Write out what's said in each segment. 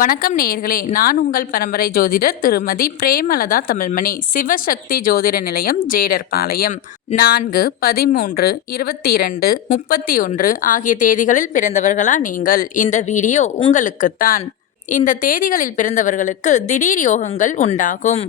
வணக்கம் நேயர்களே, நான் உங்கள் பரம்பரை ஜோதிடர் திருமதி பிரேமலதா தமிழ்மணி, சிவசக்தி ஜோதிட நிலையம், ஜேடர்பாளையம். 4, 13, 22, 31 ஆகிய தேதிகளில் பிறந்தவர்களா நீங்கள்? இந்த வீடியோ உங்களுக்குத்தான். இந்த தேதிகளில் பிறந்தவர்களுக்கு திடீர் யோகங்கள் உண்டாகும்.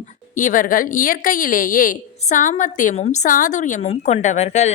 இவர்கள் இயற்கையிலேயே சாமர்த்தியமும் சாதுரியமும் கொண்டவர்கள்.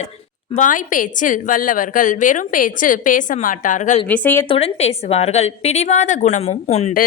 வாய்ப்பேச்சில் வல்லவர்கள். வெறும் பேச்சு பேச மாட்டார்கள், விஷயத்துடன் பேசுவார்கள். பிடிவாத குணமும் உண்டு.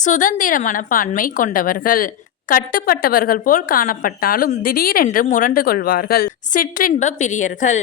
சுதந்திர மனப்பான்மை கொண்டவர்கள். கட்டுப்பட்டவர்கள் போல் காணப்பட்டாலும் திடீரென்று முரண்டு கொள்வார்கள். சிற்றின்ப பிரியர்கள்.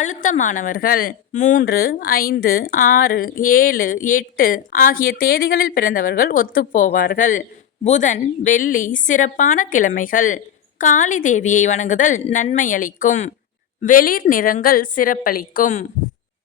அழுத்தமானவர்கள். 3, 5, 6, 7, 8 ஆகிய தேதிகளில் பிறந்தவர்கள் ஒத்துப்போவார்கள். புதன், வெள்ளி சிறப்பான கிழமைகள். காளி தேவியை வணங்குதல் நன்மையளிக்கும். வெளிர் நிறங்கள் சிறப்பளிக்கும்.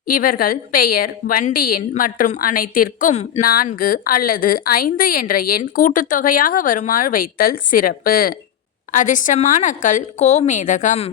இவர்கள் பெயர், வண்டி எண் மற்றும் அனைத்திற்கும் 4 அல்லது 5 என்ற எண் கூட்டுத்தொகையாக வருமாறு வைத்தல் சிறப்பு. அதிர்ஷ்டமான கல் கோமேதகம்.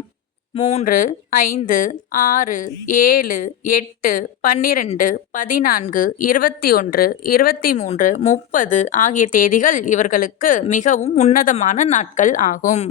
3, 5, 6, 7, 8, 12, 14, 21, 23, 30 ஆகிய தேதிகள் இவர்களுக்கு மிகவும் உன்னதமான நாட்கள் ஆகும்.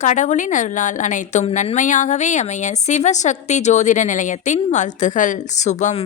கடவுளின் அருளால் அனைத்தும் நன்மையாகவே அமைய சிவசக்தி ஜோதிட நிலையத்தின் வாழ்த்துகள். சுபம்.